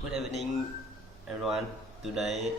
Good evening, everyone. Today,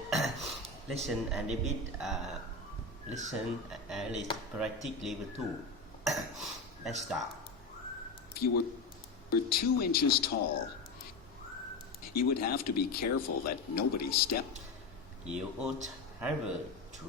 listen and repeat. Listen and it's practice level 2. Let's start. If you were 2 inches tall, you would have to be careful that nobody stepped. You would have to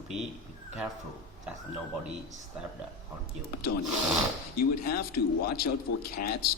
be careful that nobody stepped on you. On you. You would have to watch out for cats.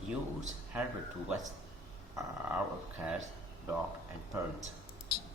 You would have to watch out for cats, dogs, and birds.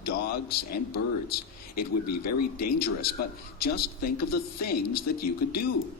Dogs and birds. It would be very dangerous, but just think of the things that you could do.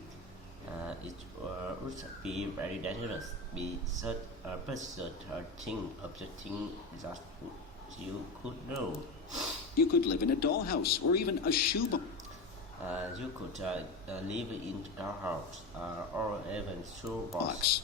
It would be very dangerous. Be such a thing of the thing that you could do. You could live in a dollhouse or even a shoebox. You could live in a house or even shoebox.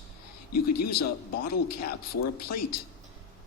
You could use a bottle cap for a plate.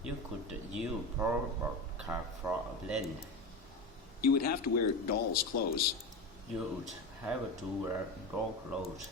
You could use a cap for a blend. You would have to wear doll's clothes. You would have to wear doll clothes.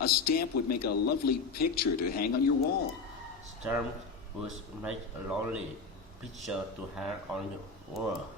A stamp would make a lovely picture to hang on your wall. Stamp would make a lovely picture to hang on your wall.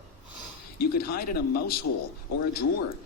You could hide in a mouse hole or a drawer.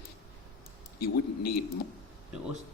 You wouldn't need You would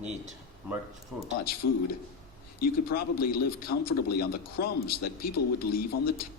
need much food. You could probably live comfortably on the crumbs that people would leave on the table.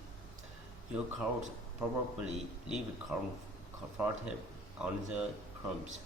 You could probably live comfortably on the crumbs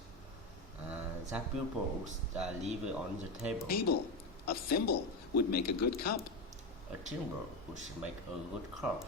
that people would leave on the table. A thimble would make a good cup. A thimble would make a good cup.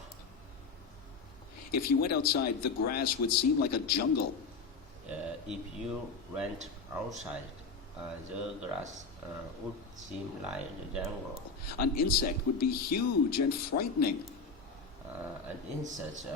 If you went outside, the grass would seem like a jungle. If you went outside, the grass would seem like a jungle. An insect would be huge and frightening. An insect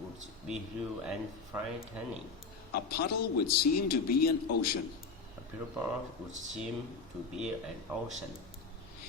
would be huge and frightening. A puddle would seem to be an ocean. A puddle would seem to be an ocean.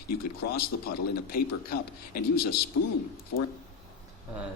You could cross the puddle in a paper cup and use a spoon for it.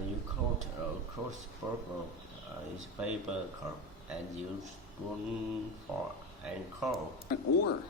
You could cross the puddle in a paper cup and use spoon for and curl. Or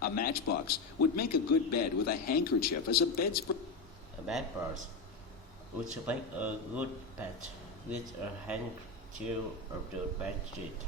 a matchbox would make a good bed with a handkerchief as a bedspread. A matchbox would make a good bed with a handkerchief of the bedsheet.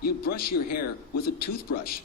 You'd brush your hair with a toothbrush,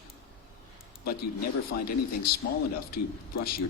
but you'd never find anything small enough to brush your.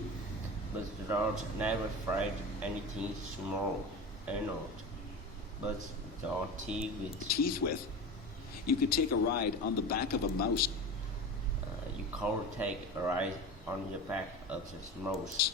But don't never find anything small enough. But your teeth with. You could take a ride on the back of a mouse. You could take a ride on the back of the mouse.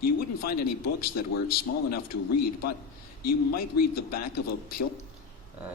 You wouldn't find any books that were small enough to read, but you might read the back of a pill.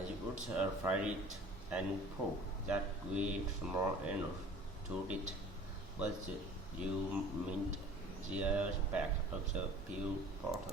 You would find it and book that way small enough to read, but you meant the back of the pill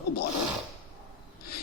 bottle.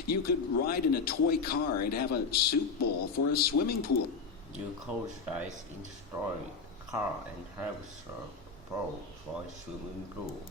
You could ride in a toy car and have a soup bowl for a swimming pool. You could ride in a toy car and have a bowl for a swimming pool.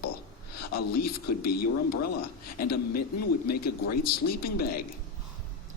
A leaf could be your umbrella, and a mitten would make a great sleeping bag.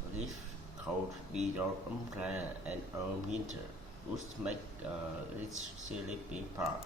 A leaf could be your umbrella, and a winter would make a rich sleeping bag.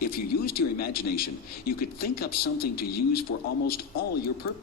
If you used your imagination, you could think up something to use for almost all your purposes.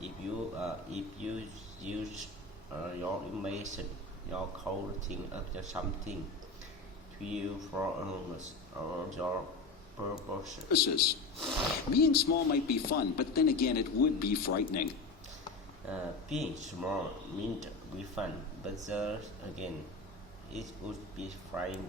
If you use your imagination, you could think of something to use for almost all your purposes. Being small might be fun, but then again, it would be frightening. Being small might be fun, but then again, it would be frightening.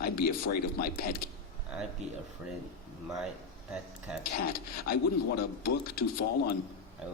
I'd be afraid of my pet. I'd be afraid of my pet cat. I wouldn't want a book to fall on. I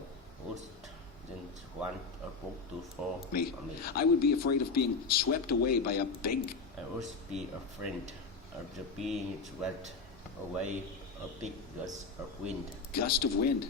wouldn't want a book to fall on me. I would be afraid of being swept away by a big. I would be afraid of being swept away a big gust of wind. Gust of wind.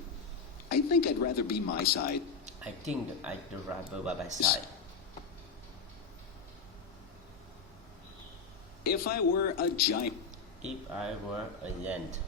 I think I'd rather be my side. I think I'd rather by my side. If I were a giant. If I were a giant.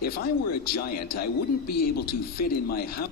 If I were a giant, I wouldn't be able to fit in my house.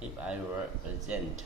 If I were a giant,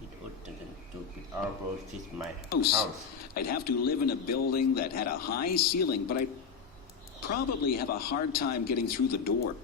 it wouldn't be able to fit my house. I'd have to live in a building that had a high ceiling, but I probably have a hard time getting through the door.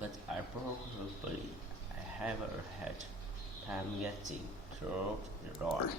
But I probably have had time getting through the door.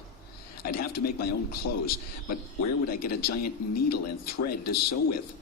I'd have to make my own clothes, but where would I get a giant needle and thread to sew with?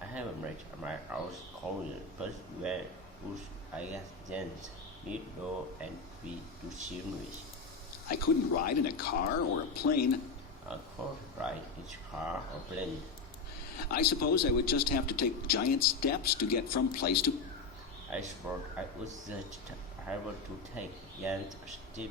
I haven't made my house corner, but where would I get gents, needle and be to series? I couldn't ride in a car or a plane. I could ride each car or plane. I suppose I would just have to take giant steps to get from place to... I suppose I would just have to take giant steps to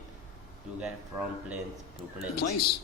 get from plane to plane. place.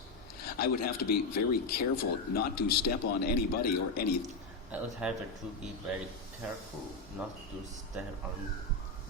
I would have to be very careful not to step on anybody or anything. I would have to be very careful not to step on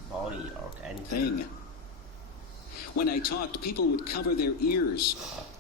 body or anything. When I talked, people would cover their ears.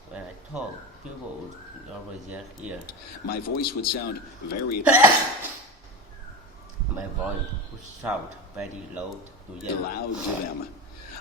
When I talk, people would cover their ear. My voice would sound very My voice would shout very loud to them. loud to them.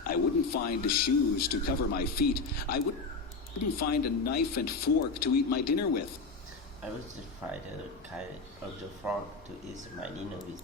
I wouldn't find shoes to cover my feet. I wouldn't find a knife and fork to eat my dinner with. I would just find a kind of the fork to eat my dinner with.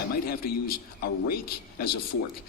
I might have to use a rake as a fork.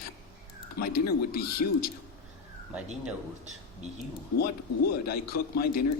My dinner would be huge. My dinner would be huge. What would I cook my dinner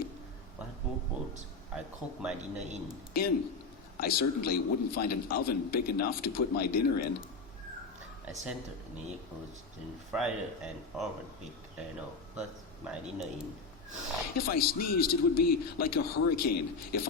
What would I cook my dinner in? in? I certainly wouldn't find an oven big enough to put my dinner in. I certainly would fry an oven big enough to put my dinner in. If I sneezed, it would be like a hurricane. If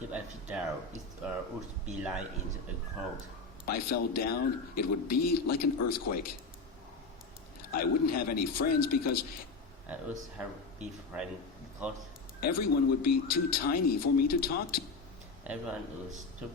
If I fell down, it would be like in a crowd. I fell down, it would be like an earthquake. I wouldn't have any friends because I would have be friend because everyone would be too tiny for me to talk to. everyone was too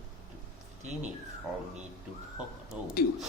teeny for me to talk to.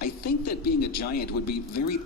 I think that being a giant would be very...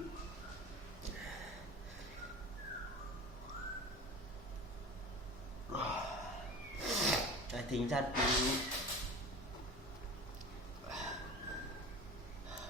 I think that being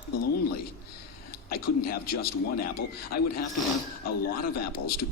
lonely. I couldn't have just one apple. I would have to have a lot of apples to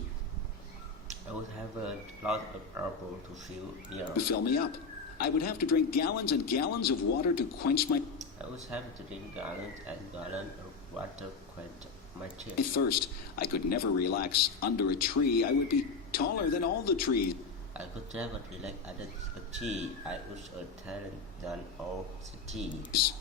I would have a lot of apple to fill me up. I would have to drink gallons and gallons of water to quench my I would have to drink gallons and gallons of water quench my thirst. thirst. I could never relax under a tree. I would be taller than all the trees. I could never relax under a tree. I was a talent than all the trees.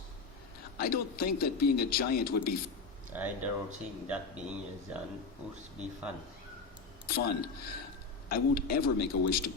I don't think that being a giant would be I don't think that being a giant would be fun. fun. I won't ever make a wish to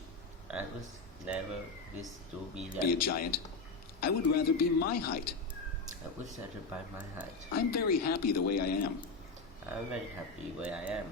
I was never wish to be be a that. giant. I would rather be my height. I was satisfied by my height. I'm very happy the way I am. I'm very happy where I am.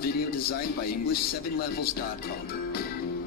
Video designed by English7levels.com.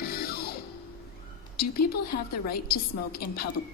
Do people have the right to smoke in public?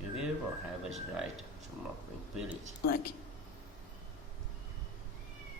Do people have a right to smoke in village?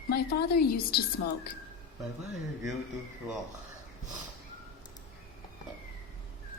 My father used to smoke. My father used to smoke.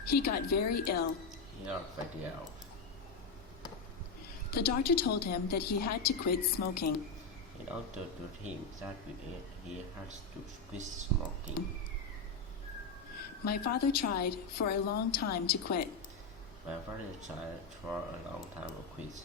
He got very ill. Yeah, very ill. The doctor told him that he had to quit smoking. In order to him that he has to quit smoking. My father tried for a long time to quit. My father tried for a long time to quit.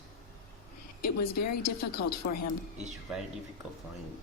It was very difficult for him. It's very difficult for him.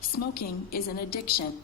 Smoking is an addiction.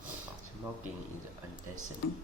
Smoking is an addiction.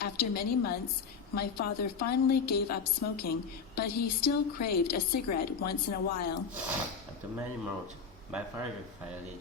After many months, my father finally gave up smoking, but he still craved a cigarette once in a while. After many months, my father finally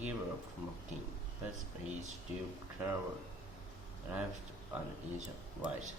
gave up smoking, but he still craved on his right.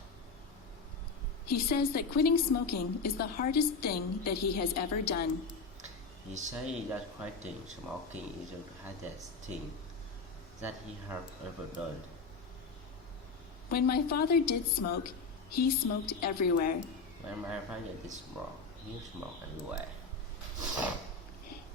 He says that quitting smoking is the hardest thing that he has ever done. He said that quitting smoking is the hardest thing that he has ever done. When my father did smoke, he smoked everywhere. When my father did smoke, he smoked everywhere.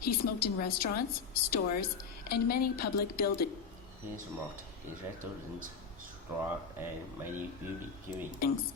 He smoked in restaurants, stores, and many public buildings. He smoked in restaurants, stores, and many buildings.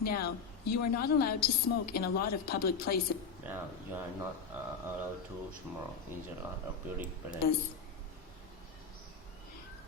Now, you are not allowed to smoke in a lot of public places. Now you are not allowed to smoke in a lot of public places.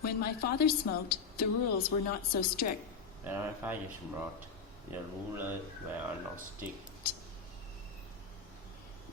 When my father smoked, the rules were not so strict. When my father smoked, the rules were not strict.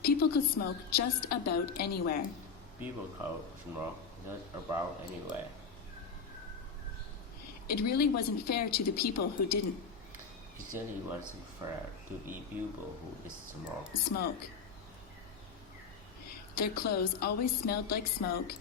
People could smoke just about anywhere. People could smoke just about anywhere. It really wasn't fair to the people who didn't It really wasn't fair to the people who did smoke. Their clothes always smelled like smoke,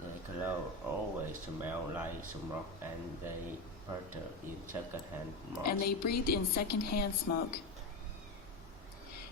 Their clothes always smelled like smoke, and they purchased in second-hand smoke. and they breathed in secondhand smoke.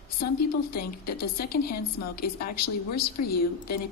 Some people think that the secondhand smoke is actually worse for you than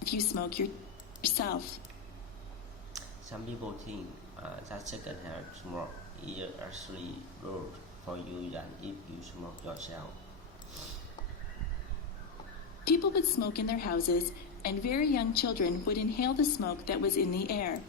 if you smoke yourself. Some people think that second-hand smoke is actually worse for you than if you smoke yourself. People would smoke in their houses, and very young children would inhale the smoke that was in the air.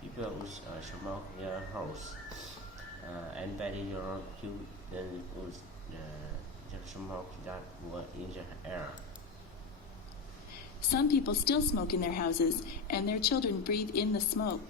People would smoke in their house, and very young children would smoke that was in the air. Some people still smoke in their houses, and their children breathe in the smoke.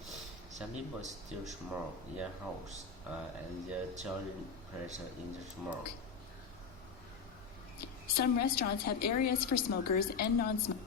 Some people still smoke in their house, and their children pressure in the smoke. Some restaurants have areas for smokers and non-smokers.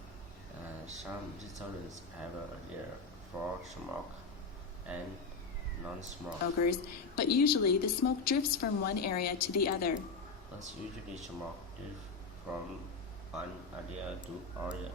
Some restaurants have there for smoke and non-smoke. But usually the smoke drifts from one area to the other. But usually smoke is from one area to other.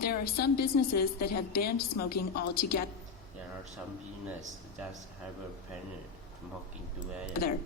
There are some businesses that have banned smoking altogether. There are some businesses that have banned smoking together.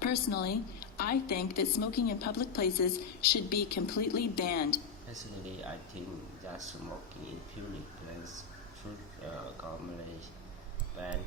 Personally, I think that smoking in public places should be completely banned. Personally, I think that smoking in public places should completely banned.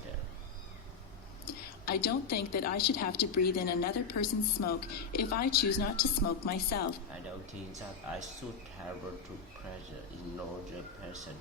I don't think that I should have to breathe in another person's smoke if I choose not to smoke myself. I don't think that I should have to pressure another person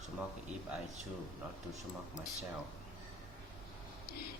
smoke if I choose not to smoke myself.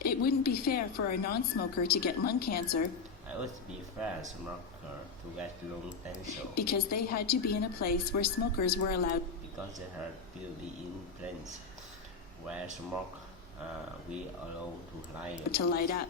It wouldn't be fair for a non-smoker to get lung cancer I would be fair smoker to get lung cancer because they had to be in a place where smokers were allowed because they had building in places where smoke we allowed to light up.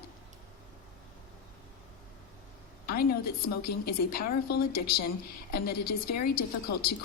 I know that smoking is a powerful addiction and that it is very difficult to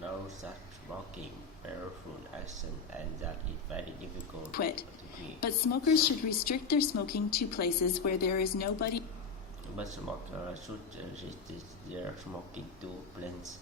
know that smoking powerful action and that it's very difficult quit. to quit. But smokers should restrict their smoking to places where there is nobody But smokers should restrict their smoking to places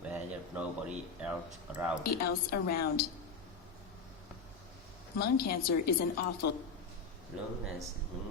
where there's nobody else around. Lung cancer is an awful lung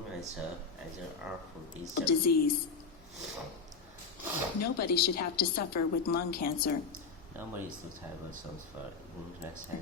cancer is an awful disease. Nobody should have to suffer with lung cancer. Nobody should have a suffer lung cancer.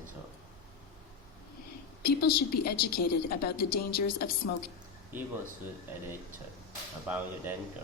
People should be educated about the dangers of smoking. People should educate about the dangers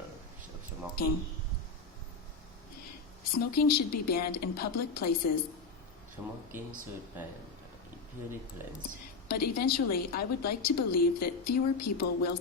of smoking. Smoking should be banned in public places. Smoking should be banned in public places. But eventually, I would like to believe that fewer people will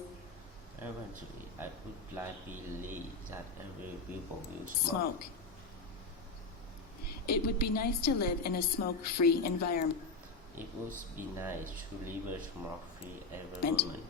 Eventually, I would like to believe that every people will smoke. It would be nice to live in a smoke-free environment. It would be nice to live a smoke-free environment.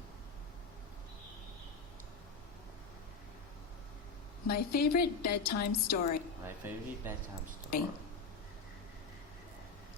My favorite bedtime story. My favorite bedtime story.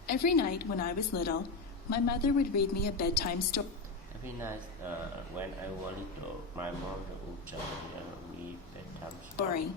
Every night when I was little, my mother would read me a bedtime story. Every night when I was little, my mother would tell me bedtime story.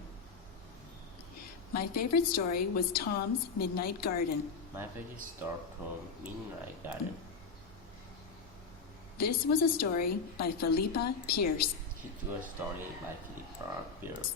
My favorite story was Tom's Midnight Garden. My favorite story from Midnight Garden. This was a story by Philippa Pierce. It was a story by Philippa Pierce.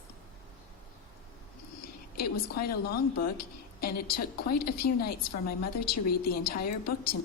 It was quite a long book, and it took quite a few nights for my mother to read the entire book to me.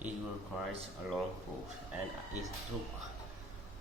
It was quite a long book, and it took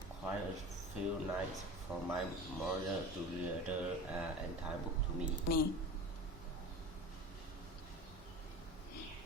quite a few nights for my mother to read the entire book to me.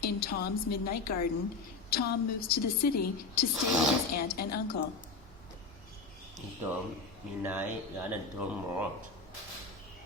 In Tom's Midnight Garden, Tom moves to the city to stay with his aunt and uncle. In Tom's Midnight Garden, Tom moved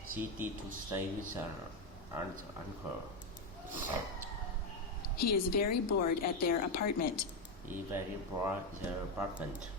city to stay with her aunt and uncle. He is very bored at their apartment. He very bored their apartment.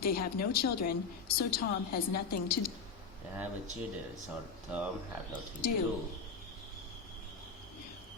They have no children, so Tom has nothing to They have a children, so Tom have nothing to Do. do.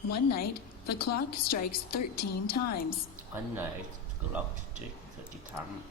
One night, the clock strikes 13 times. One night, the clock struck 30 times.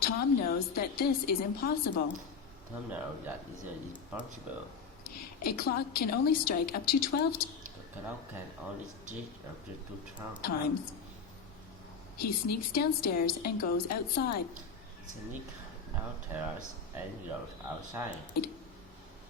Tom knows that this is impossible. Tom knows that is impossible. A clock can only strike up to 12 The clock can only strike up to 12 times. He sneaks downstairs and goes outside. Sneak outstairs and goes outside.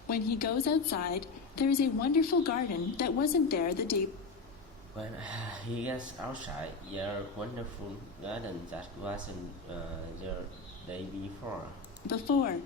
When he goes outside, there is a wonderful garden that wasn't there the day When he gets outside, there are wonderful garden that wasn't there day before. before.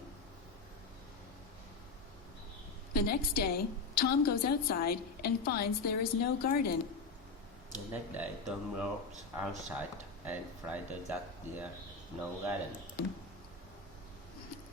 The next day, Tom goes outside and finds there is no garden. The next day, Tom goes outside and finds that there no garden.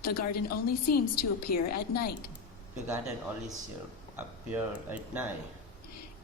The garden only seems to appear at night. The garden only appear at night.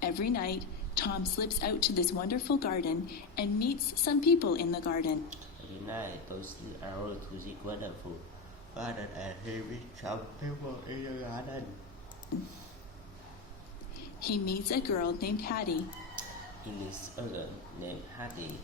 Every night, Tom slips out to this wonderful garden and meets some people in the garden. Every night, Tom slips out to this wonderful garden and he meets some people in the garden. He meets a girl named Hattie. He meets a girl named Hattie.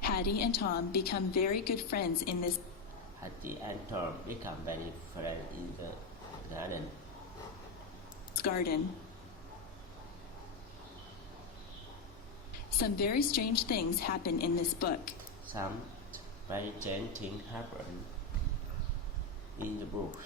Hattie and Tom become very good friends in this Hattie and Tom become very friends in the garden. garden. Some very strange things happen in this book. Some very strange things happen in the book.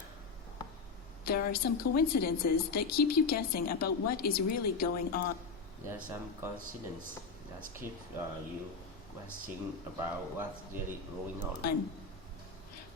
There are some coincidences that keep you guessing about what is really going on. There are some coincidences that keep you guessing about what's really going on.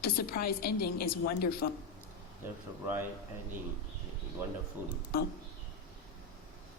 The surprise ending is wonderful. The surprise ending is wonderful.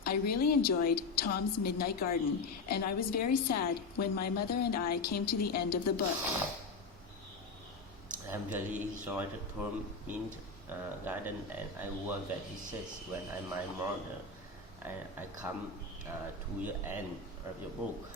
I really enjoyed Tom's Midnight Garden, and I was very sad when my mother and I came to the end of the book. I'm really enjoyed the Tom Mint Garden, and I was very sad when my mother I come to the end of the book.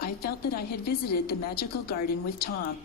I felt that I had visited the magical garden with Tom.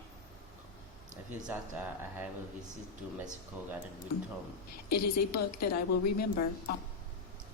I feel that I have a visit to Mexico Garden with Tom. It is a book that I will remember.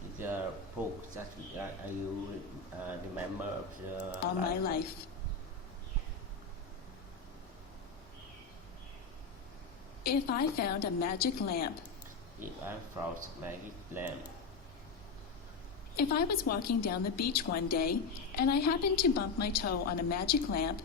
It's a book that you remember of the All my life. If I found a magic lamp, If I found magic lamp, if I was walking down the beach one day and I happened to bump my toe on a magic lamp,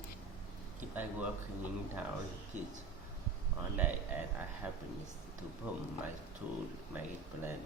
if I walking down the beach one day and I happen to bump my toe magic lamp,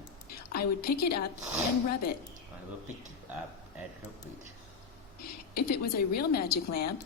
I would pick it up and rub it. I will pick it up and rub it. If it was a real magic lamp,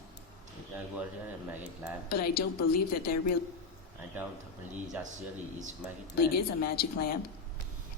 If I was a magic lamp, but I don't believe that there really I don't believe that really is magic lamp. is a magic lamp,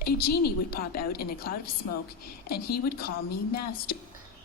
a genie would pop out in a cloud of smoke and he would call me master.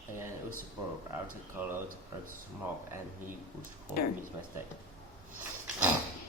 And it was broke out the color of smoke, and he would call Sure. me mistake.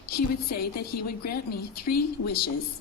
He would say that he would grant me 3 wishes.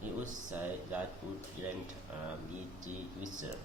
He would say that would grant me the wizard.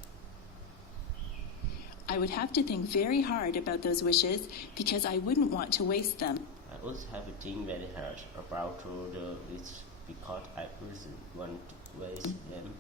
I would have to think very hard about those wishes because I wouldn't want to waste them. I would have to think very hard about the wish because I wouldn't want to waste them.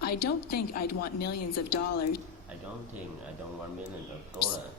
I don't think I'd want millions of dollars. I don't want millions of dollars.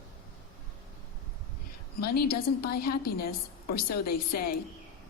Money doesn't buy happiness, or so they say.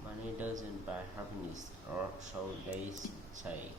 Money doesn't buy happiness, or so they say.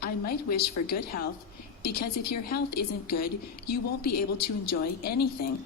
I might wish for good health because if your health isn't good, you won't be able to enjoy anything.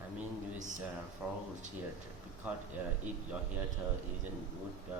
I mean, with for theater because if your theater isn't good,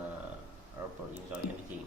or enjoy anything.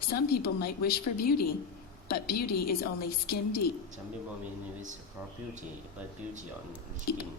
Some people might wish for beauty, but beauty is only skin deep. Some people may wish for beauty, but beauty on the skin.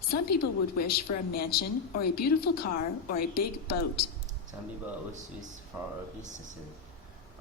Some people would wish for a mansion or a beautiful car or a big boat. Some people would wish for a business,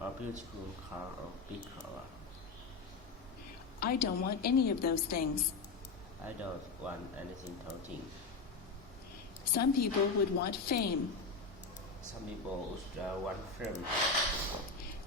or beautiful car, or big car. I don't want any of those things. I don't want anything to think. Some people would want fame. Some people want fame.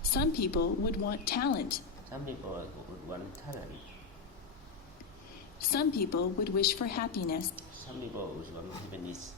Some people would want talent. Some people would want talent. Some people would wish for happiness. Some people would want happiness.